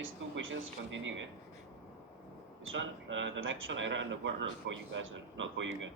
these two questions continue. This one, the next one I write on the board, not for you guys, not for you guys.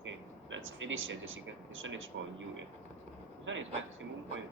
Okay, let's finish it, Jessica. This one is for you. This one is maximum point.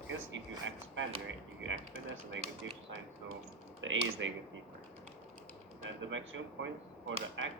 Because if you expand, right? If you expand, there's a negative sign, so the a is negative. And the maximum point for the x,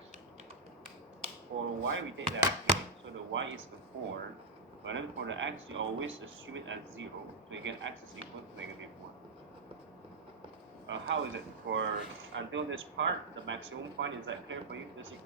for y we take the x, so the y is the 4. But then for the x, you always assume it as 0, so you get x is equal to negative 1. How is it for until this part, the maximum point? Is that clear for you, Jessica?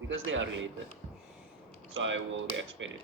Because they are related, so I will re-explain it.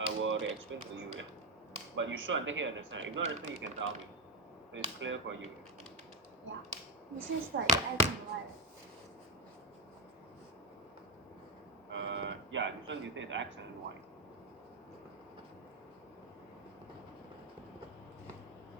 I will re-explain to you, but you should until here understand. If not understand, you can tell me. So it's clear for you. Yeah, this is like x and y. Yeah, this one you take x and y.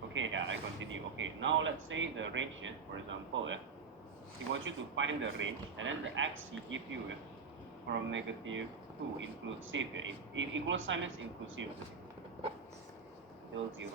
Okay, yeah, I continue. Okay, now let's say the range, for example, he wants you to find the range, and then the x he give you from negative 2 inclusive. If equal sign is inclusive till 0.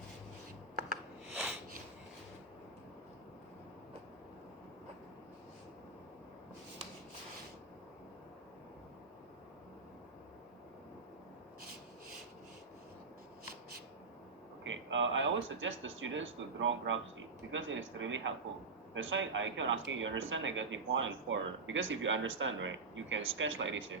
Okay, I always suggest the students to draw graphs because it is really helpful. That's why I keep asking you understand negative 1 and 4, because if you understand, right, you can sketch like this here.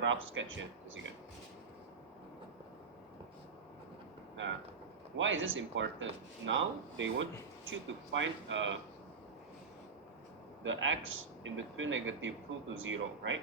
Rough sketch here, as you can. Why is this important? Now they want you to find the x in between negative 2 to 0, right?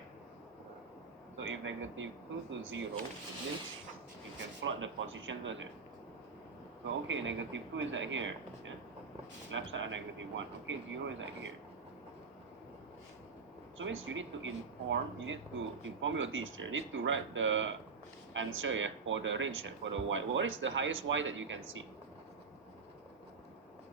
So if negative 2 to 0 means you can plot the position first here. So okay, negative 2 is at here. Yeah? Left side of negative 1. Okay, 0 is at here. So means you need to inform your teacher. You need to write the answer for the range for the y. What is the highest y that you can see?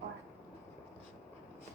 4.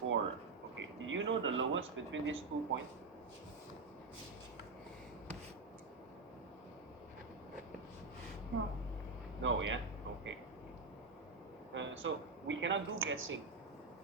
4. Okay. Do you know the lowest between these 2 points? No. No, yeah? Okay. So we cannot do guessing.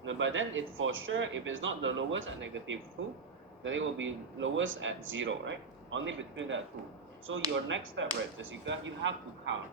No, but then it for sure, if it's not the lowest at negative 2, then it will be lowest at 0, right? Only between that 2. So your next step, right, Jessica, you have to count.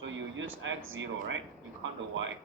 So you use x0, right? You count the y.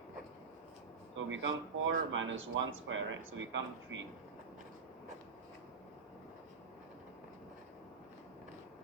So become 4 minus 1 square, right? So become 3.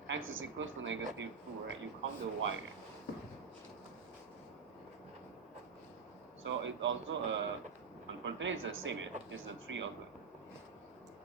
X is equals to negative 2, right? You count the y. So it also, unfortunately, it's the same. It's the 3 also.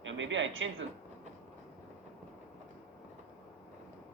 And maybe I change the.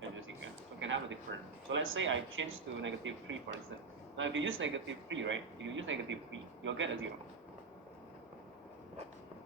Jessica, so can have a different. So let's say I change to negative 3, for instance. Now, if you use negative 3, right? If you use negative 3, you'll get a 0.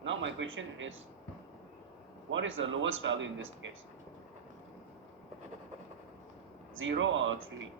Now, my question is, what is the lowest value in this case? 0 or 3?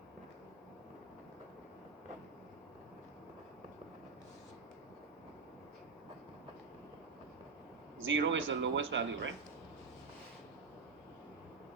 0 is the lowest value, right?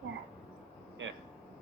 Yeah. Yeah.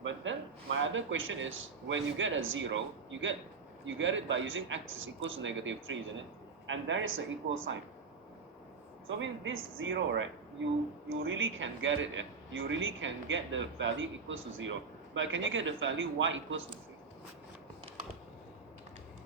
But then my other question is, when you get a 0, you get it by using x is equals to negative 3, isn't it? And there is an equal sign. So I mean this 0, right? You really can get it. You really can get the value equals to 0. But can you get the value y equals to 3?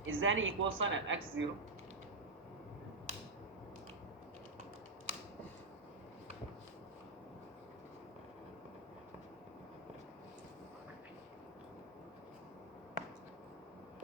Is there any equal sign at x0?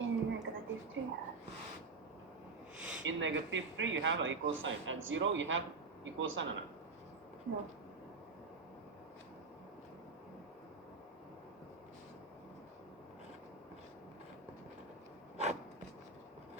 In negative 3. In negative 3, you have an equal sign. At 0, you have equal sign or not? No.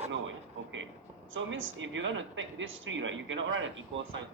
No way. Okay. So it means if you're going to take this 3, right, you cannot write an equal sign.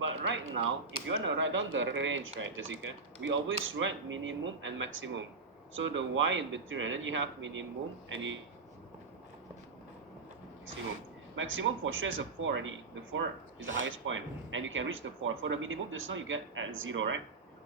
But right now, if you want to write down the range, right, Jessica, we always write minimum and maximum. So the y in between, and then you have minimum and maximum. Maximum for sure is a 4 already. The 4 is the highest point, and you can reach the 4. For the minimum, just now you get at 0, right?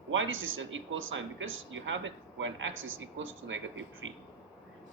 Why this is an equal sign? Because you have it when x is equals to negative 3.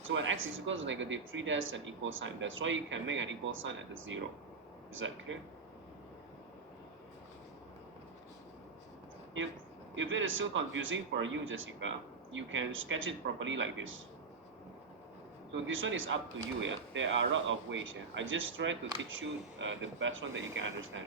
So when x is equals to negative 3, there's an equal sign. That's why you can make an equal sign at the 0. Is that clear? If it is still confusing for you, Jessica, you can sketch it properly like this. So this one is up to you. Yeah, there are a lot of ways. Yeah, I just try to teach you the best one that you can understand.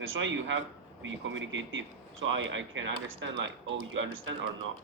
That's why you have to be communicative. So I can understand like, oh, you understand or not.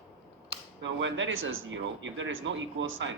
Now when there is a 0, if there is no equal sign,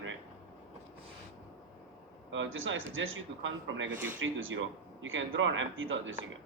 right? Just now I suggest you to count from negative 3 to 0. You can draw an empty dot, Jessica.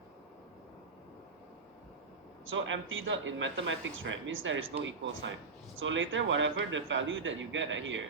So empty dot in mathematics, right, means there is no equal sign. So later, whatever the value that you get here,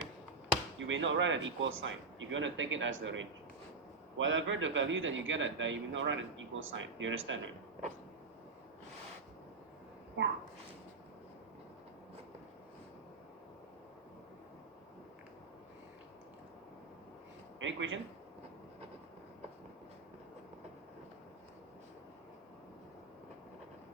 you may not write an equal sign if you want to take it as the range. Whatever the value that you get at there, you will not write an equal sign. Do you understand, right? Yeah. Any question?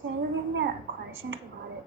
Can you give me a question about it?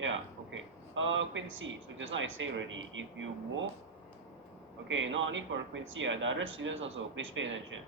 Yeah, okay. Quincy, so just now I say already, if you move, okay, not only for Quincy, the other students also, please pay attention.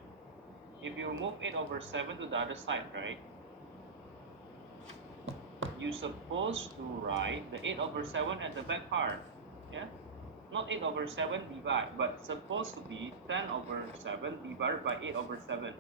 If you move 8 over 7 to the other side, right, you're supposed to write the 8 over 7 at the back part, yeah? Not 8 over 7 divided, but supposed to be 10 over 7 divided by 8 over 7.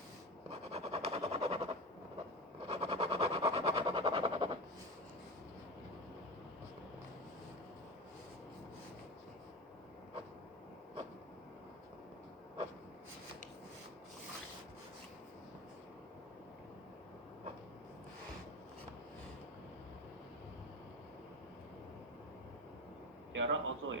Tiara also, yeah.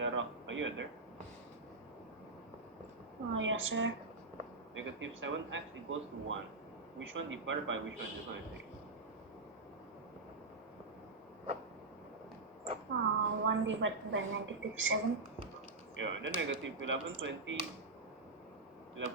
Are you there? Yes, sir. Negative 7x equals to 1. Which one divided by which one? This one, I think. 1 divided by negative 7. Yeah, and then negative 11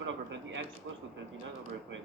over 20x equals to 39 over 20.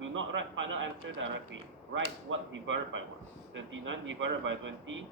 Do not write final answer directly. Write what divided by what. 39 divided by 20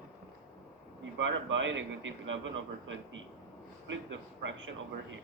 divided by negative 11 over 20. Flip the fraction over here.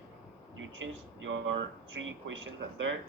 You change your 3 equations up there.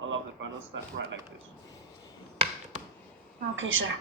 All of the final step right like this. Okay, sir.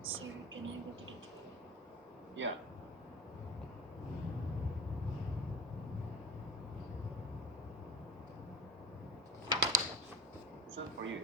Sir, can I go to the Yeah. This one's for you.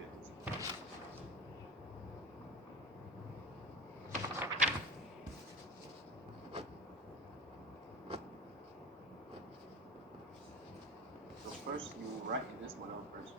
So first you write in this model first.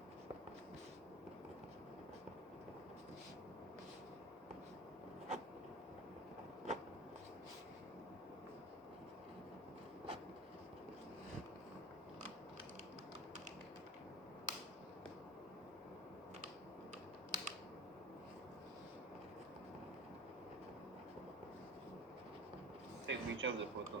Take which of the photo?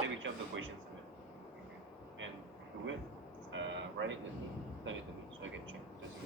Take which of the questions and do it. Write it and send it to me so I can check. Just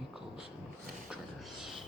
Equals inverters.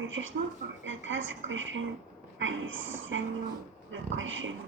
So just now for the test question, I send you the question.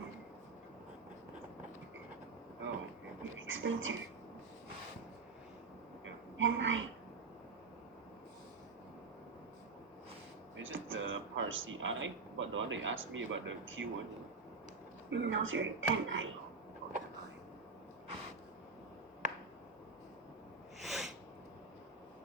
Oh, okay. It explains it. Yeah. And I Is it the part CI? But the one they asked me about the keyword. no sir, 10I.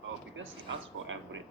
Oh, because he asked for average.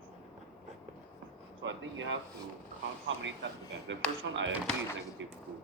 So I think you have to count how many times you get. The first one I agree is -2.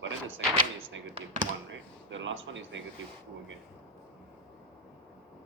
But then the second one is -1, right? The last one is -2 again.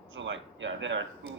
So like, yeah, there are two.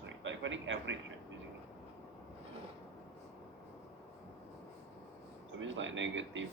Sorry, by putting average, right? Basically. So means like -2.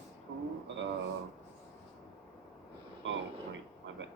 Oh, sorry, my bad.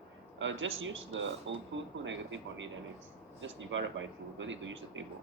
Just use the O2 to negative only, then it's just divided by 2. Don't need to use the table.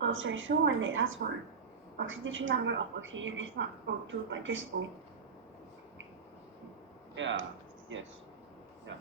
Oh sorry, so when they ask for oxidation number of oxygen, it's not O2 but just O. Yeah, yes. Yeah.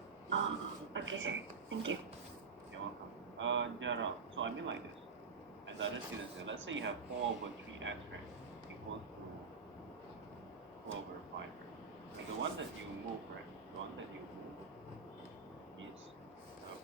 Okay sir, thank you. You're welcome. So I mean like this. And the other students here, let's say you have 4/3x, right? Equals to 2/5, right? And the one that you move, right? The one that you move is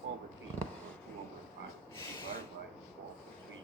4/3 equals 2/5 divided by 4/3.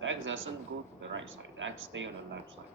The x doesn't go to the right side. The x stay on the left side.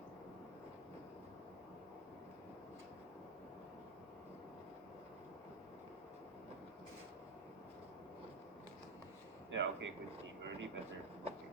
Yeah, okay, good team. Already better. Okay.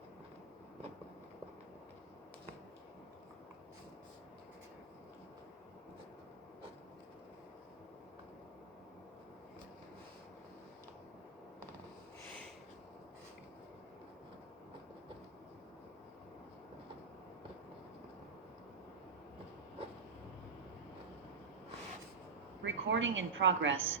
Recording in progress.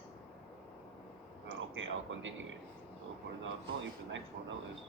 Okay, I'll continue it. So for example, if the next model is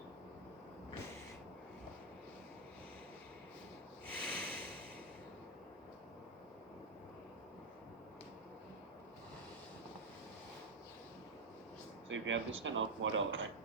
so if you have this kind of model, right?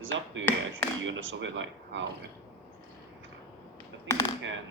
It's up to you actually. You wanna solve it like how? I think you can.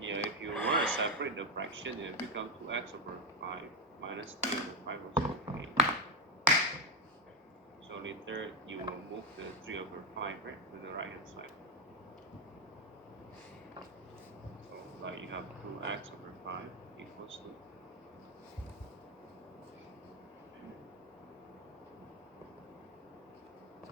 Yeah, if you want to separate the fraction, it becomes 2x/5 minus 3/5 also okay. So later you will move the 3/5 right to the right hand side. So like you have 2x/5 equals to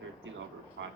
13/5.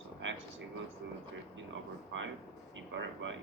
So x is equal to 13/5 divided by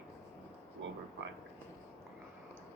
2/5.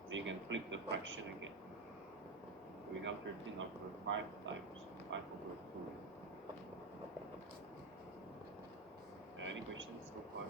So you can flip the fraction again. We have 13/5 times 5/2. Any questions so far?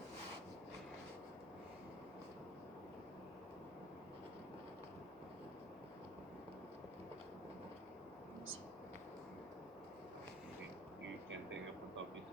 Okay, you can take a photo of it.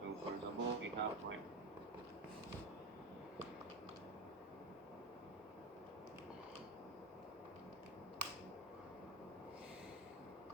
So for example, we have like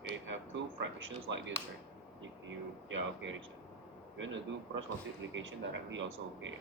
we have two fractions like this, right? If you okay, Richard. If you want to do cross multiplication directly, also okay.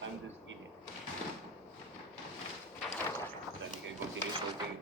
Time this idiot. Then you can continue solving.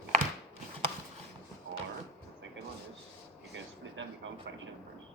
Or second one is you can split them become fraction first.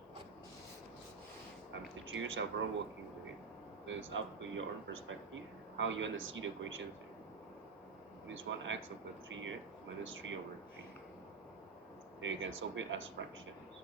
I'm teaching you several working today. So it's up to your own perspective how you want to see the equations. This 1x/3 here minus 3/3. Then you can solve it as fractions.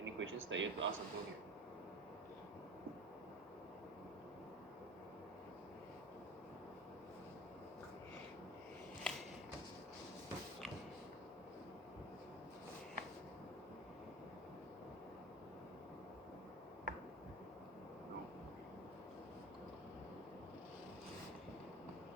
Any questions that you have to ask until here?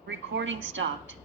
Recording stopped.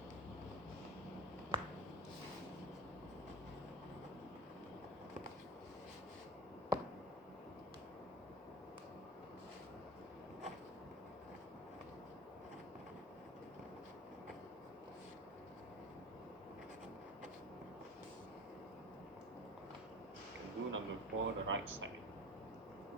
Do number 4 the right side.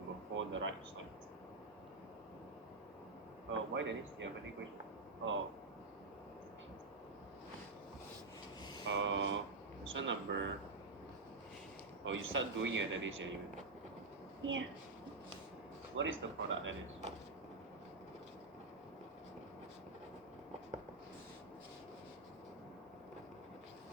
Number 4 the right side. Why Dennis? Do you have any question? So number. You start doing it, Dennis. Yeah. What is the product, Dennis?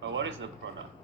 What is the product?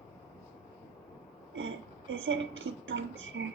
Is it ketone, sir?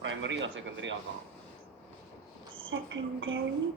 Primary or secondary alcohol? Secondary?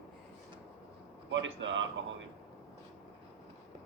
What is the alcohol name?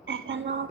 Ethanol?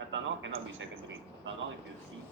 Ethanol cannot be secondary. Ethanol if you see.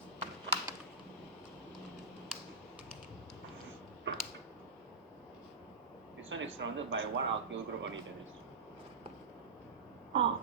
This one is surrounded by one alkyl group only, Dennis. Oh.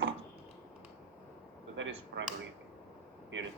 So that is primary. Here it is.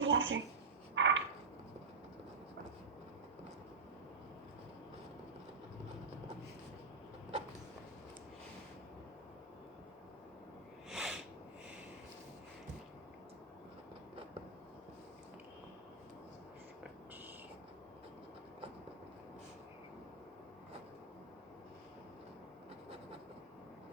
Yes, sir.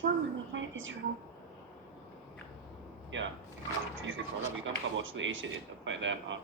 So number 5 is wrong. Yeah. If the product become carboxylic acid, it affect them up.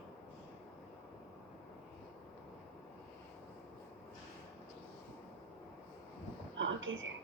Okay, sir.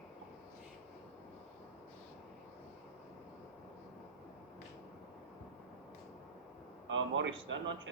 Maurice, that's not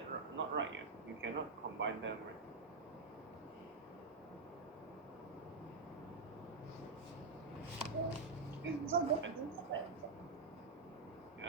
right yet. You cannot combine them, right?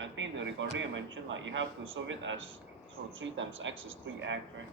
I think in the recording I mentioned like you have to solve it as 3 times x is 3x, right?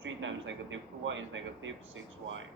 3 times negative 2y is negative 6y, right?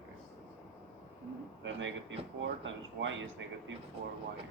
Then negative 4 times y is negative 4y. Right?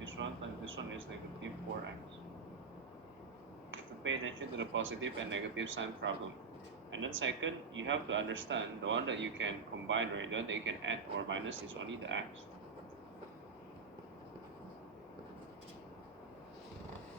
This one times this one is negative 4x. So pay attention to the positive and negative sign problem. And then second, you have to understand the one that you can combine, right? The one that you can add or minus is only the x.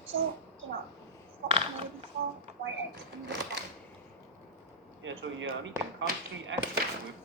So, negative 4, yx, and Yeah, so you only can count 3x with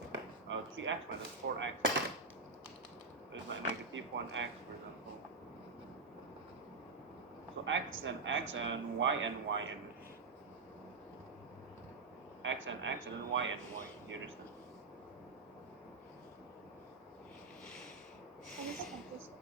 3x minus 4x. So it's like negative 1x, for example. So x and y and y and x and then y and y. You understand? what is it confusing?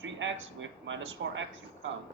3x with minus 4x you count.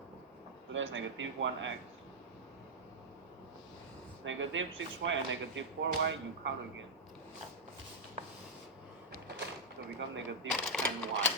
So that's negative 1x. Negative 6y and negative 4y you count again. So become negative 10y.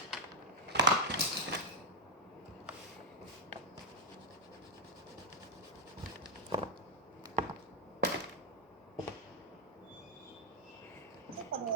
So for the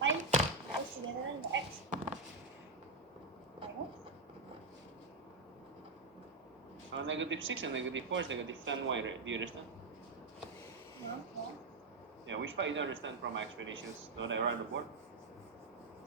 y goes together and the x minus. Negative 6 and negative 4 is negative 10y, right? Do you understand? No. Yeah, which part you don't understand from my explanations? Not that right on the board?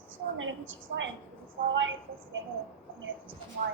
So negative 6y and negative 4y goes together and negative 10y.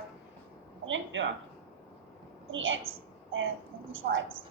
And then Yeah. 3x and negative 4x.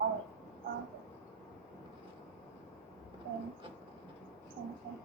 Oh, wait. And 10.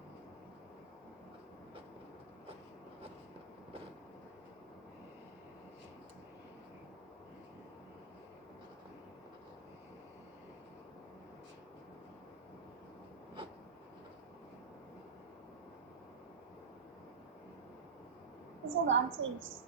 So the answer is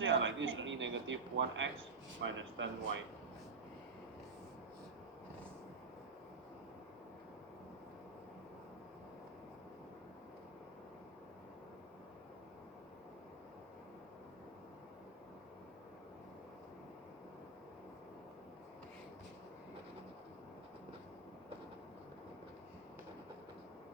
Yeah, like this, only negative 1x minus 10y.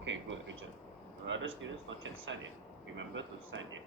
Okay, good, Richard. Other students not yet signed yet. Remember to sign yet.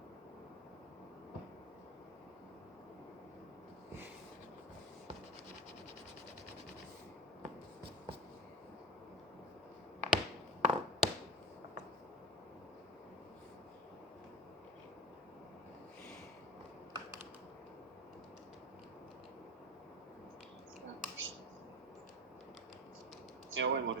Yeah, one more. Do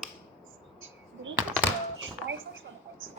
you choose the y first or the x?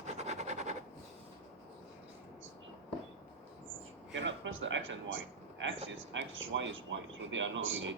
Cannot press the x and y. X is x, y is y, so they are not related.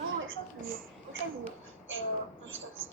No, which one do you press first?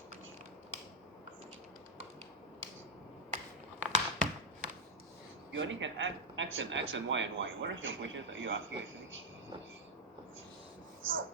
You only can add x and y and y. What is your question that you're asking actually? Oh.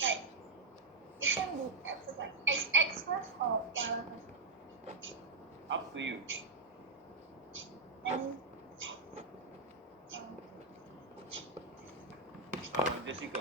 Like, which one do you press like x first or y first? Up to you. And Jessica.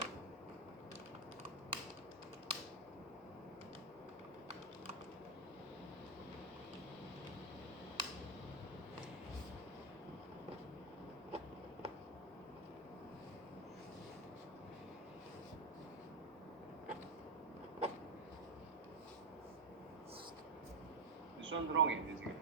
This one wrong in Jessica.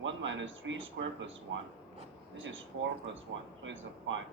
1 minus 3 squared plus 1. This is 4 plus 1, so it's a 5.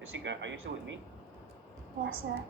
Jessica, are you still with me? yes, sir.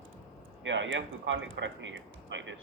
Yeah, you have to count it correctly, like this.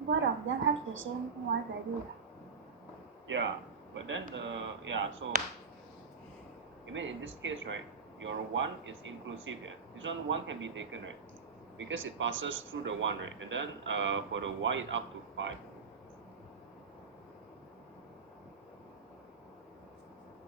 Both of them have the same y value. Yeah, but then so you mean in this case, right, your 1 is inclusive here. This one can be taken, right? Because it passes through the 1, right? And then for the y it up to 5.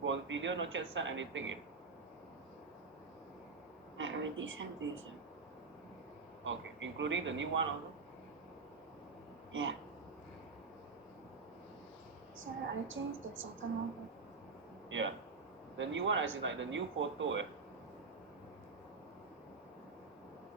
Go on video, not yet send anything in. I already sent to you, sir. Okay, including the new one also? Yeah. Sir, I changed the second one. Yeah. The new one as in like the new photo,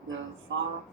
The far.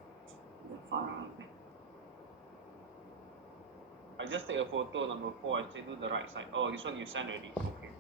I just take a photo number 4 and say do the right side. Oh, this one you sent already. Okay.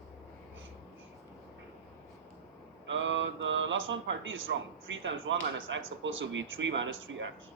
The last one part D is wrong. 3 times 1 minus x supposed to be 3 minus 3x.